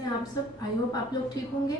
कैसे हैं आप सब। आई होप आप लोग ठीक होंगे।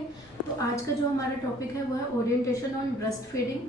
तो आज का जो हमारा टॉपिक है वो है ओरिएंटेशन ऑन ब्रेस्ट फीडिंग।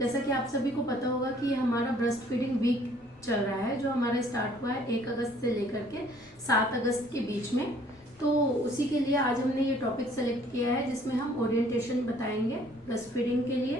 जैसा कि आप सभी को पता होगा कि ये हमारा ब्रेस्ट फीडिंग वीक चल रहा है, जो हमारा स्टार्ट हुआ है 1 अगस्त से लेकर के 7 अगस्त के बीच में। तो उसी के लिए आज हमने ये टॉपिक सेलेक्ट किया है जिसमें हम ओरिएंटेशन बताएंगे ब्रेस्ट फीडिंग के लिए।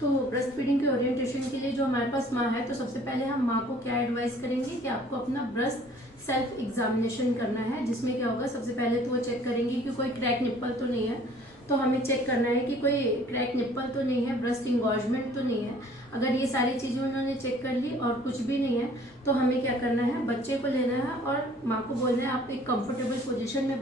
तो ब्रेस्ट फीडिंग के ओरिएंटेशन के लिए जो हमारे पास माँ है, तो सबसे पहले हम माँ को क्या एडवाइस करेंगे कि आपको अपना ब्रेस्ट सेल्फ एग्जामिनेशन करना है, जिसमें क्या होगा, सबसे पहले तो वो चेक करेंगे कि कोई क्रैक निप्पल तो नहीं है। तो हमें चेक करना है कि कोई क्रैक निप्पल तो नहीं है, ब्रेस्ट इंगॉर्जमेंट तो नहीं है। अगर ये सारी चीज़ें उन्होंने चेक कर ली और कुछ भी नहीं है, तो हमें क्या करना है, बच्चे को लेना है और माँ को बोलना है आप एक कंफर्टेबल पोजीशन में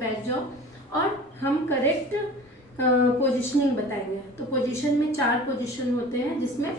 बैठ जाओ और हम करेक्ट पोजीशनिंग बताएंगे। तो पोजीशन में 4 पोजीशन होते हैं, जिसमें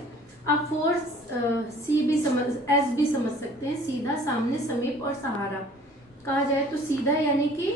आप 4C भी S भी समझ सकते हैं। सीधा, सामने, समीप और सहारा कहा जाए तो सीधा यानी कि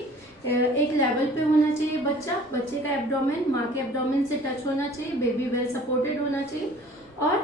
एक लेवल पे होना चाहिए बच्चे का एब्डोमेन माँ के एब्डोमेन से टच होना चाहिए, बेबी वेल सपोर्टेड होना चाहिए और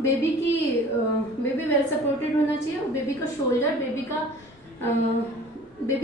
बेबी वेल सपोर्टेड होना चाहिए और बेबी का शोल्डर, बेबी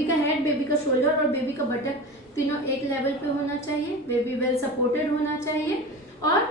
का हेड, बेबी का शोल्डर और बेबी का बटक तीनों एक लेवल पे होना चाहिए, बेबी वेल सपोर्टेड होना चाहिए और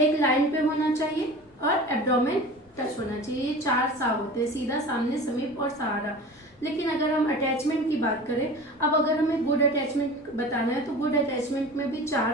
एक लाइन पे होना चाहिए और एब्डोमेन टच होना चाहिए। ये 4 सा होते हैं, सीधा, सामने, समीप और सहारा। लेकिन अगर हम अटैचमेंट की बात करें, अब अगर हमें गुड अटैचमेंट बताना है तो गुड अटैचमेंट में भी 4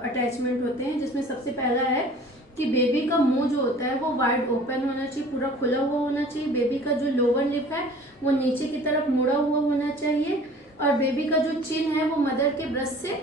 अटैचमेंट होते हैं, जिसमें सबसे पहला है कि बेबी का मुंह जो होता है वो वाइड ओपन होना चाहिए, पूरा खुला हुआ होना चाहिए। बेबी का जो लोअर लिप है वो नीचे की तरफ मुड़ा हुआ होना चाहिए और बेबी का जो चिन है वो मदर के ब्रेस्ट से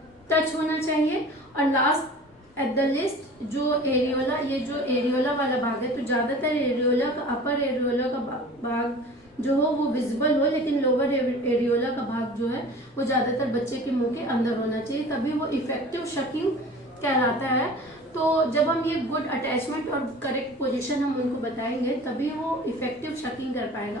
टच होना चाहिए। और लास्ट एट द लिस्ट जो एरियोला, ये जो एरियोला वाला भाग है, तो ज्यादातर एरियोला का, अपर एरियोला का भाग जो हो वो विजिबल हो, लेकिन लोअर एरियोला का भाग जो है वो ज्यादातर बच्चे के मुंह के अंदर होना चाहिए, तभी वो इफेक्टिव शकिंग कहलाता है। तो जब हम ये गुड अटैचमेंट और करेक्ट पोजीशन हम उनको बताएंगे तभी वो इफेक्टिव शकिंग कर पाएगा।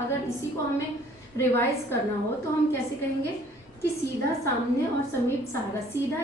अगर इसी को हमें रिवाइज करना हो तो हम कैसे कहेंगे कि सीधा, सामने और समीप, सहारा। सीधा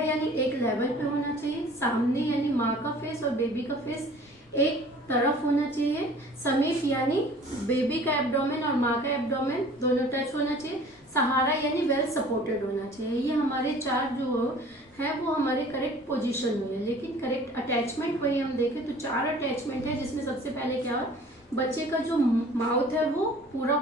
यानी एक लेवल पे होना चाहिए, सामने यानी माँ का फेस और बेबी का फेस एक तरफ होना चाहिए, समीप यानी बेबी का एब्डोमेन और माँ का एब्डोमेन दोनों टच होना चाहिए, सहारा यानी वेल सपोर्टेड होना चाहिए। ये हमारे 4 जो है वो हमारे करेक्ट पोजीशन हुए। लेकिन करेक्ट अटैचमेंट वही हम देखें तो 4 अटैचमेंट है, जिसमें सबसे पहले क्या है, बच्चे का जो माउथ है वो पूरा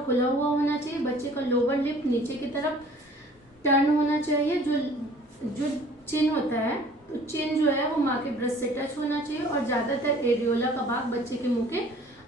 खुला हुआ होना चाहिए, बच्चे का लोअर लिप नीचे की तरफ टर्न होना चाहिए, जो चिन होता है तो चिन जो है वो माँ के ब्रेस्ट से टच होना चाहिए और ज्यादातर एरियोला का भाग बच्चे के मुंह के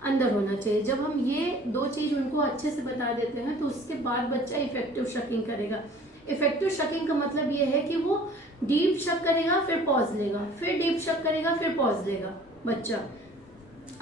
अंदर होना चाहिए। जब हम ये 2 चीज उनको अच्छे से बता देते हैं तो उसके बाद बच्चा इफेक्टिव शकिंग करेगा। इफेक्टिव शकिंग का मतलब ये है कि वो डीप शक करेगा, फिर पॉज लेगा, फिर डीप शक करेगा, फिर पॉज लेगा बच्चा।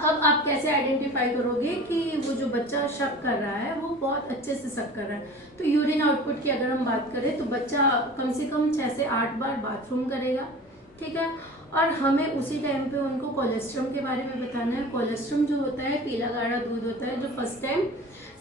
अब आप कैसे आइडेंटिफाई करोगे कि वो जो बच्चा शक कर रहा है वो बहुत अच्छे से शक कर रहा है। तो यूरिन आउटपुट की अगर हम बात करें तो बच्चा कम से कम 6 से 8 बार बाथरूम करेगा, ठीक है। और हमें उसी टाइम पे उनको कोलेस्ट्रम के बारे में बताना है। कोलेस्ट्रम जो होता है पीला गाढ़ा दूध होता है, जो फर्स्ट टाइम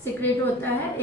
सिक्रेट होता है,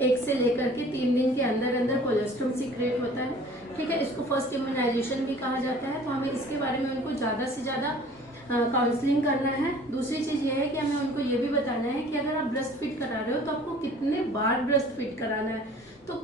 1 से लेकर के 3 दिन के अंदर अंदर कोलेस्ट्रम सिक्रेट होता है, ठीक है। इसको फर्स्ट इम्यूनाइजेशन भी कहा जाता है। तो हमें इसके बारे में उनको ज़्यादा से ज़्यादा काउंसलिंग करना है। दूसरी चीज़ ये है कि हमें उनको ये भी बताना है कि अगर आप ब्रेस्ट फीड करा रहे हो तो आपको कितने बार ब्रेस्ट फीड कराना है। तो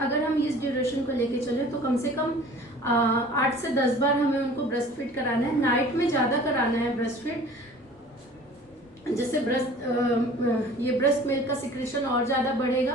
अगर हम इस ड्यूरेशन को लेके चले तो कम से कम 8 से 10 बार हमें उनको ब्रेस्ट फीड कराना है। नाइट में ज़्यादा कराना है ब्रेस्ट फीड, जैसे ये ब्रेस्ट मिल्क का सिक्रेशन और ज़्यादा बढ़ेगा।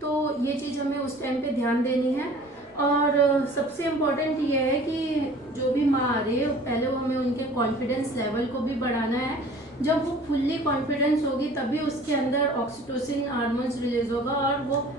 तो ये चीज़ हमें उस टाइम पे ध्यान देनी है। और सबसे इम्पोर्टेंट ये है कि जो भी माँ आ रही है पहले वो हमें उनके कॉन्फिडेंस लेवल को भी बढ़ाना है। जब वो फुल्ली कॉन्फिडेंस होगी तभी उसके अंदर ऑक्सीटोसिन हार्मोन्स रिलीज होगा और वो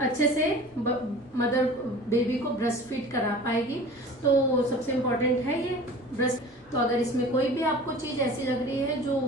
अच्छे से मदर बेबी को ब्रेस्ट फीड करा पाएगी। तो सबसे इम्पोर्टेंट है ये ब्रेस्ट। तो अगर इसमें कोई भी आपको चीज़ ऐसी लग रही है जो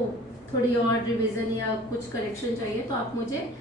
थोड़ी और रिवीजन या कुछ करेक्शन चाहिए तो आप मुझे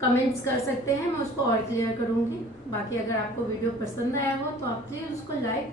कमेंट्स कर सकते हैं, मैं उसको और क्लियर करूँगी। बाकी अगर आपको वीडियो पसंद आया हो तो आप प्लीज़ उसको लाइक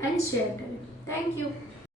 एंड शेयर करें। Thank you.